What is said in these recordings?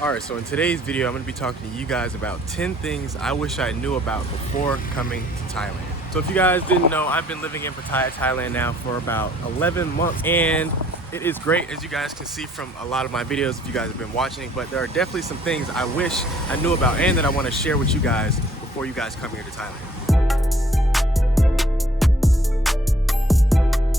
Alright, so in today's video, I'm going to be talking to you guys about 10 things I wish I knew about before coming to Thailand. So if you guys didn't know, I've been living in Pattaya, Thailand now for about 11 months. And it is great, as you guys can see from a lot of my videos if you guys have been watching. But there are definitely some things I wish I knew about and that I want to share with you guys before you guys come here to Thailand.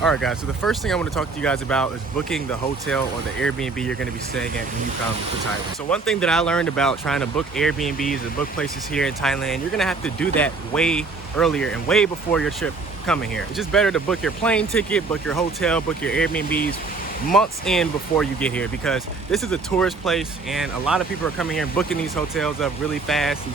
Alright guys, so the first thing I want to talk to you guys about is booking the hotel or the Airbnb you're going to be staying at when you come to Thailand. So one thing that I learned about trying to book Airbnbs and book places here in Thailand, you're going to have to do that way earlier and way before your trip coming here. It's just better to book your plane ticket, book your hotel, book your Airbnbs months in before you get here, because this is a tourist place and a lot of people are coming here and booking these hotels up really fast, these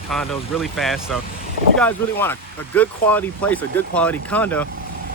condos really fast. So if you guys really want a good quality place, a good quality condo,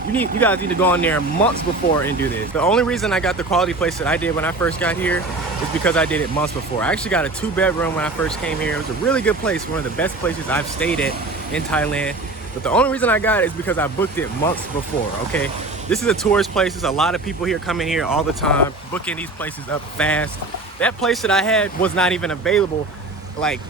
you guys need to go on there months before and do this. The only reason I got the quality place that I did when I first got here is because I did it months before. I actually got a 2-bedroom when I first came here. It was a really good place, one of the best places I've stayed at in Thailand. But the only reason I got it is because I booked it months before, okay? This is a tourist place. There's a lot of people here coming here all the time, booking these places up fast. That place that I had was not even available like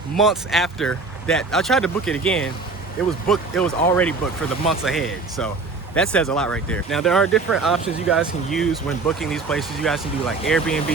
months after that. I tried to book it again. It was booked, it was already booked for the months ahead. So that says a lot right there. Now there are different options you guys can use when booking these places. You guys can do like Airbnb,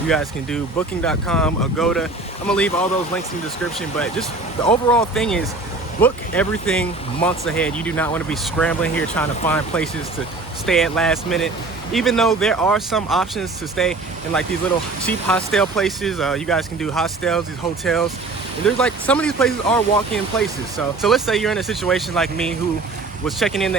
you guys can do booking.com, Agoda. I'm gonna leave all those links in the description, but just the overall thing is book everything months ahead. You do not want to be scrambling here trying to find places to stay at last minute. Even though there are some options to stay in like these little cheap hostel places, you guys can do hostels, these hotels. And there's like, some of these places are walk-in places. So let's say you're in a situation like me who was checking in the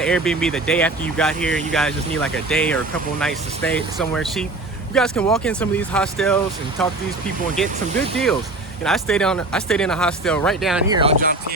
Airbnb the day after you got here and you guys just need like a day or a couple of nights to stay somewhere cheap. You guys can walk in some of these hostels and talk to these people and get some good deals. You know, I stayed in a hostel right down here on John 10,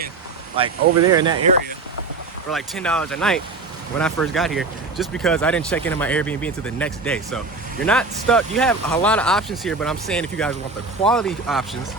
like over there in that area for like $10 a night when I first got here, just because I didn't check into my Airbnb until the next day. So you're not stuck. You have a lot of options here, but I'm saying if you guys want the quality options,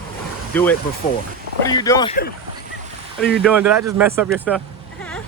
do it before. What are you doing? What are you doing? Did I just mess up your stuff?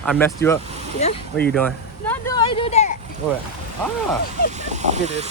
I messed you up? Yeah. What are you doing? No, do I do that? What? Ah, look at this.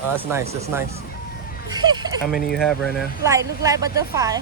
Oh, that's nice, that's nice. How many you have right now? Like, look like butterfly.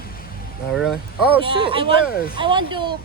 Oh, really? Oh, Yeah, shit, it does. I want to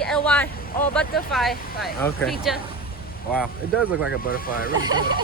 DIY or butterfly, like Okay. picture. Wow, it does look like a butterfly, it really does.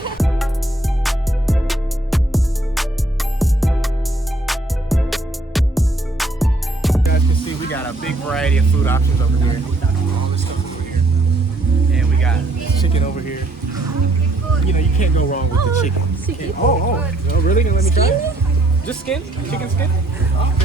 We got a big variety of food options over here. All this stuff over here. And we got chicken over here. You know, you can't go wrong with the chicken. Chicken? Oh, really? Gonna let me try it? Just skin? Chicken skin? Okay.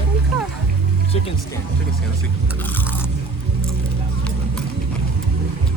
Chicken skin. Chicken skin. Let's see.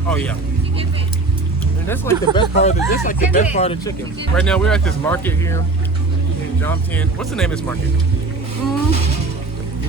Oh yeah. And that's like the best part of the part of chicken. Right now we're at this market here in John 10. What's the name of this market?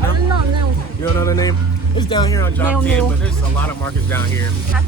I don't know. You don't know the name? It's down here on Job 10, but there's a lot of markets down here. 30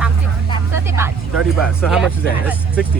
baht. 30 baht. So how much is that? That's 60.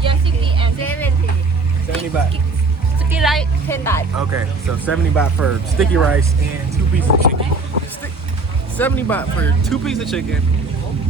Yeah, 60 and 70. 70 baht. Sticky rice, 10 baht. Okay, so 70 baht for sticky rice and 2 pieces of chicken. 70 baht for 2 pieces of chicken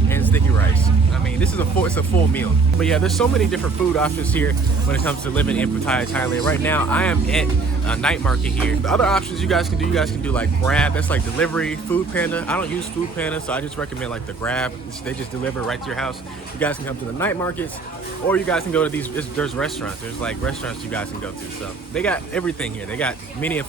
and sticky rice. I mean, this is it's a full meal. But yeah, there's so many different food options here when it comes to living in Pattaya, Thailand. Right now, I am at a night market here. The other options you guys can do like Grab. That's like delivery, Food Panda. I don't use Food Panda, so I just recommend like the Grab. They just deliver right to your house. You guys can come to the night markets, or you guys can go to there's restaurants. There's like restaurants you guys can go to. So they got everything here. They got many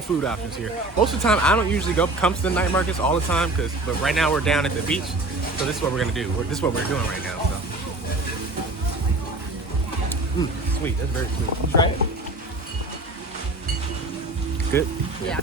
food options here. Most of the time, I don't usually come to the night markets all the time, but right now we're down at the beach. So this is what we're gonna do. This is what we're doing right now. So, sweet. That's very sweet. You try it. Good. Yeah.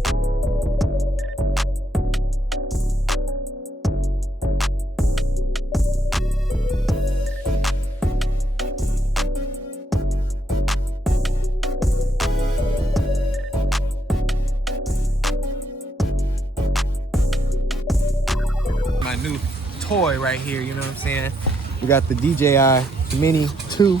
My new toy right here, you know what I'm saying? We got the DJI Mini 2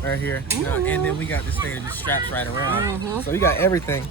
right here, you know, and then we got this thing that just straps right around. So we got everything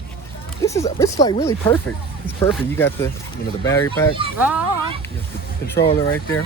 it's like really perfect. It's perfect. You got the the battery pack, you got the controller right there.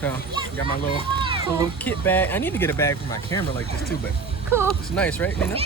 So I got my little kit bag. I need to get a bag for my camera like this too, but Cool. it's nice, right? You know?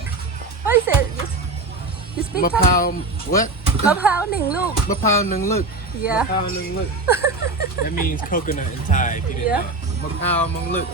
What is it? You speak Thai? Mapao what? มะพร้าวหนึ่งลูก Mapao nung look. Yeah. Mapao nung look. That means coconut in Thai. If you didn't Yeah. know. Mapao nung look.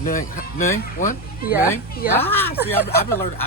Nay, one? Yeah, Nay? yeah. Ah, see, I've been learning Thai.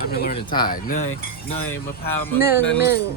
I've been learning Thai. Nay, mapao,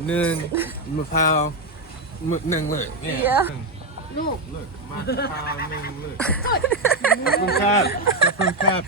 nung, mapao, nung look. Yeah. Look, mapao, nung look.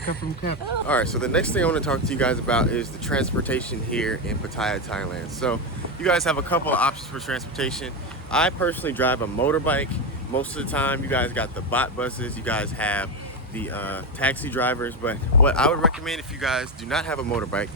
Come from Cap. All right, so the next thing I want to talk to you guys about is the transportation here in Pattaya, Thailand. So you guys have a couple of options for transportation. I personally drive a motorbike. Most of the time, you guys got the bot buses, you guys have the taxi drivers, but what I would recommend if you guys do not have a motorbike,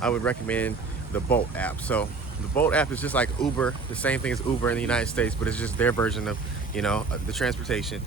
I would recommend the Bolt app. So the Bolt app is just like Uber, the same thing as Uber in the United States, but it's just their version of, the transportation.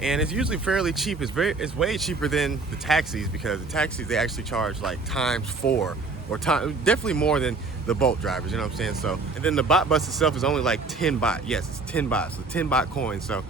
And it's usually fairly cheap. It's way cheaper than the taxis, because the taxis, they actually charge like ×4 or definitely more than the Bolt drivers, you know what I'm saying? So, and then the bot bus itself is only like 10 baht. Yes, it's 10 baht, so 10 baht coins. So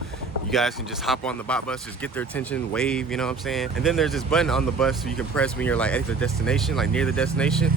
you guys can just hop on the bot bus, just get their attention, wave, you know what I'm saying? And then there's this button on the bus so you can press when you're like at the destination, like near the destination.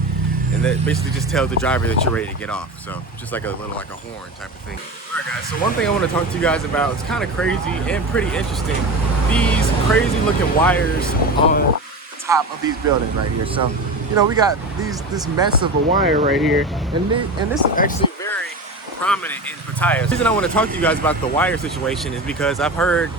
And that basically just tells the driver that you're ready to get off. So just like a little, like a horn type of thing. All right, guys, so one thing I want to talk to you guys about, it's kind of crazy and pretty interesting. These crazy looking wires on the top of these buildings right here. So, we got this mess of a wire right here. And this is actually very prominent in Pattaya. The reason I want to talk to you guys about the wire situation is because I've heard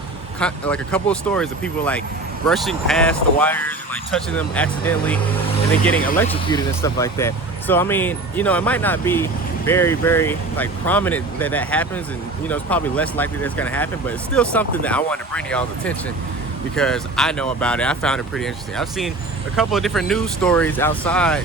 like a couple of stories of people like brushing past the wires and like touching them accidentally and then getting electrocuted and stuff like that. So I mean, it might not be very, very like prominent that happens, and it's probably less likely that's gonna happen, but it's still something that I wanted to bring to y'all's attention because I know about it. I found it pretty interesting. I've seen a couple of different news stories outside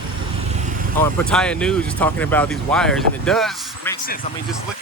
on Pattaya News just talking about these wires, and it does make sense. I mean, just look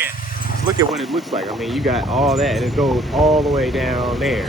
at what it looks like. I mean, you got all that and it goes all the way down there.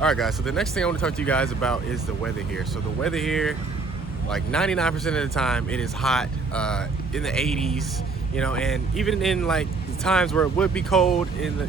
All right, guys, so the next thing I want to talk to you guys about is the weather here. So the weather here, like 99% of the time, it is hot in the 80s, and even in like the times where it would be cold in the,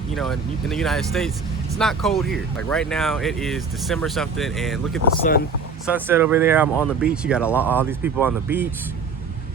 in the United States, it's not cold here. Like right now, it is December something, and look at the sunset over there. I'm on the beach. You got all these people on the beach.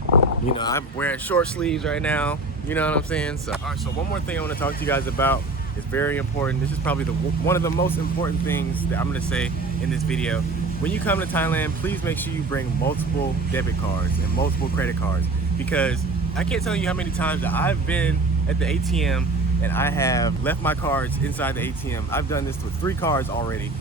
I'm wearing short sleeves right now. You know what I'm saying? So, all right, so one more thing I want to talk to you guys about. It's very important. This is probably one of the most important things that I'm gonna say in this video. When you come to Thailand, please make sure you bring multiple debit cards and multiple credit cards, because I can't tell you how many times that I've been at the ATM and I have left my cards inside the ATM. I've done this with 3 cards already.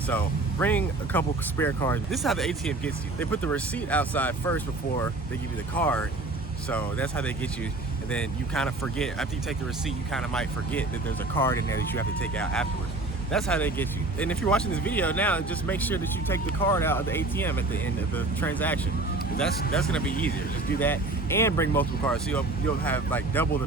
So bring a couple spare cards. This is how the ATM gets you. They put the receipt outside first before they give you the card. So that's how they get you. And then you kind of forget, after you take the receipt, you kind of might forget that there's a card in there that you have to take out afterwards. That's how they get you. And if you're watching this video now, just make sure that you take the card out of the ATM at the end of the transaction. That's gonna be easier. Just do that and bring multiple cards, so you'll have like double the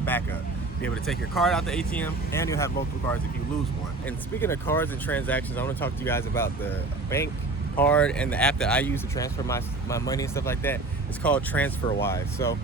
backup. Be able to take your card out the ATM, and you'll have multiple cards if you lose one. And speaking of cards and transactions, I want to talk to you guys about the bank card and the app that I use to transfer my money and stuff like that. It's called TransferWise. So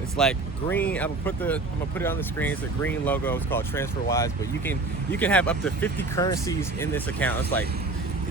it's like green. I'm gonna put it on the screen. It's a green logo. It's called TransferWise. But you can have up to 50 currencies in this account. It's like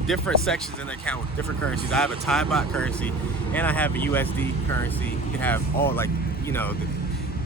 different sections in the account with different currencies. I have a Thai baht currency and I have a USD currency. You can have all the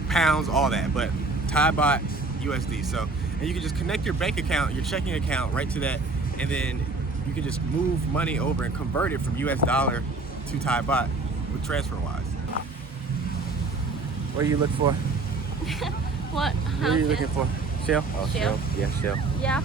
pounds, all that, but Thai baht, USD. So, and you can just connect your bank account, your checking account right to that, and then you can just move money over and convert it from US dollar to Thai baht with TransferWise. What do you look for? What? What are you looking for? Shell? Oh, Shell. Yeah, shell. Yeah.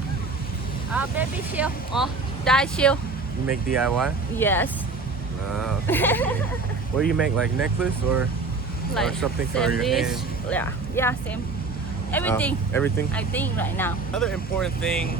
Baby shell. Oh, dye shell. You make DIY? Yes. Oh, okay. What do you make, like necklace or something for your hand? Yeah, same. Everything. Everything? I think right now. Another important thing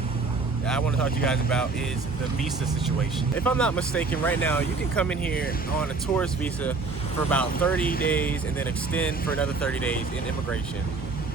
I want to talk to you guys about is the visa situation. If I'm not mistaken, right now you can come in here on a tourist visa for about 30 days and then extend for another 30 days in immigration.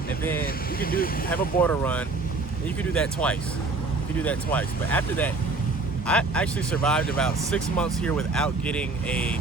And then you can have a border run, and you can do that twice. You can do that twice. But after that, I actually survived about 6 months here without getting a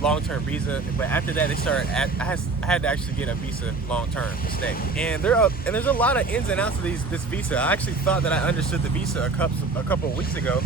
long-term visa, but after that they started I had to actually get a visa long-term to stay. And there's a lot of ins and outs of this visa. I actually thought that I understood the visa a couple of weeks ago,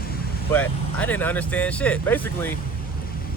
but I didn't understand shit. Basically,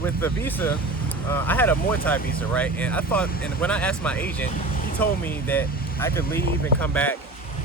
with the visa, I had a Muay Thai visa, right? And when I asked my agent, he told me that I could leave and come back,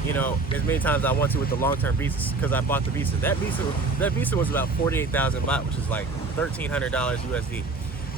you know, as many times as I want to with the long-term visas, because I bought the visa. That visa was about 48,000 baht, which is like $1,300 USD.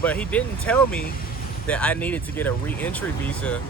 But he didn't tell me that I needed to get a re-entry visa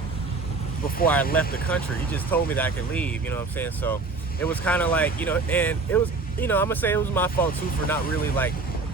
before I left the country. He just told me that I could leave, you know what I'm saying? So it was kind of like, you know, and it was, you know, I'm gonna say it was my fault too for not really like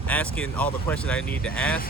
asking all the questions I needed to ask.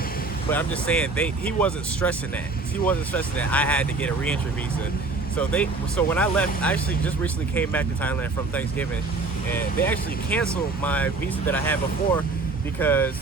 But I'm just saying he wasn't stressing that. He wasn't stressing that I had to get a re-entry visa. So when I left, I actually just recently came back to Thailand from Thanksgiving, and they actually canceled my visa that I had before because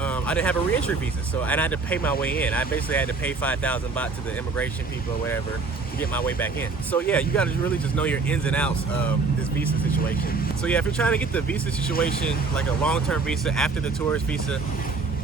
I didn't have a re-entry visa, and I had to pay my way in. I basically had to pay 5,000 baht to the immigration people or whatever to get my way back in. So yeah, you gotta really just know your ins and outs of this visa situation. So yeah, if you're trying to get the visa situation, like a long-term visa after the tourist visa,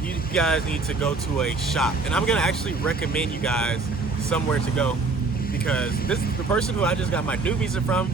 you guys need to go to a shop. And I'm gonna actually recommend you guys somewhere to go, because the person who I just got my new visa from,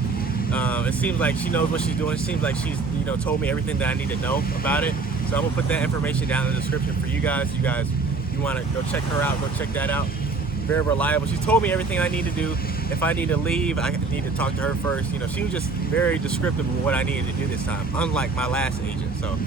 it seems like she knows what she's doing. It seems like she's, you know, told me everything that I need to know about it. So I'm gonna put that information down in the description for you guys. You wanna go check her out, go check that out. Very reliable. She's told me everything I need to do. If I need to leave, I need to talk to her first. You know, she was just very descriptive of what I needed to do this time, unlike my last agent. So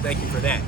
thank you for that.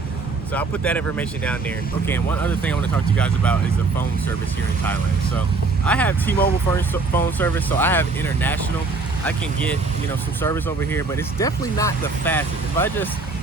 So I'll put that information down there. Okay, and one other thing I want to talk to you guys about is the phone service here in Thailand. So I have T-Mobile phone service, so I have international. I can get, you know, some service over here, but it's definitely not the fastest.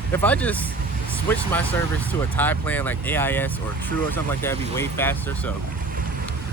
If I just switch my service to a Thai plan like AIS or True or something like that, it'd be way faster. So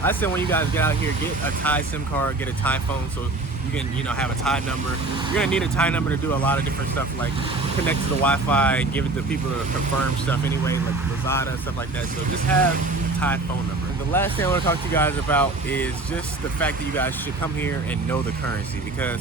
I said, when you guys get out here, get a Thai SIM card, get a Thai phone, so you can, you know, have a Thai number. You're gonna need a Thai number to do a lot of different stuff, like connect to the Wi-Fi and give it to people to confirm stuff anyway, like Lazada and stuff like that. So just have a Thai phone number. And the last thing I want to talk to you guys about is just the fact that you guys should come here and know the currency, because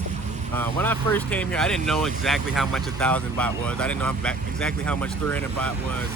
when I first came here, I didn't know exactly how much 1,000 baht was. I didn't know exactly how much 300 baht was,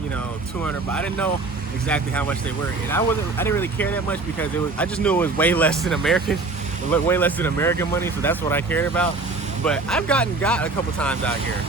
you know, 200 baht. I didn't know exactly how much they were, and I didn't really care that much because I just knew it was way less than American money, so that's what I cared about. But I've got a couple times out here.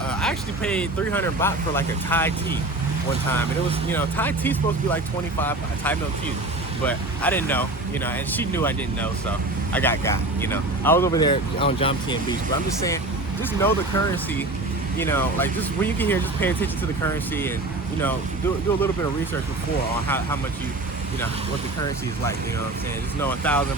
I actually paid 300 baht for like a Thai tea one time, and it was, you know, Thai tea's supposed to be like 25 baht, Thai milk tea, but I didn't know, you know, and she knew I didn't know, so I got, you know. I was over there on Jomtien Beach, but I'm just saying, just know the currency, you know, like just when you get here, just pay attention to the currency and, you know, do a little bit of research before on how much you know, what the currency is like, you know what I'm saying? Just know 1,000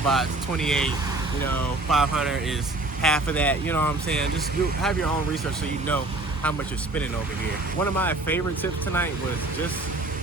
baht is 28, you know, 500 is half of that, you know what I'm saying? Just have your own research so you know how much you're spending over here. One of my favorite tips tonight was just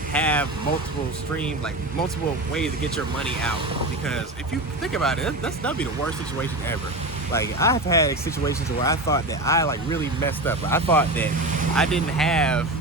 have multiple streams, like multiple ways to get your money out, because if you think about it, that'd be the worst situation ever. Like, I've had situations where I thought that I like really messed up. I thought that I didn't have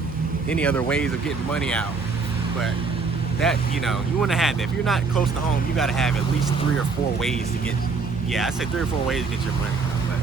any other ways of getting money out, but that, you know, you wouldn't have had that. If you're not close to home, you got to have at least 3 or 4 ways to get, I say 3 or 4 ways to get your money out.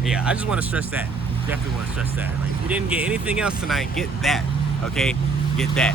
But yeah, I just want to stress that. Definitely want to stress that. Like, if you didn't get anything else tonight, get that, okay? Get that.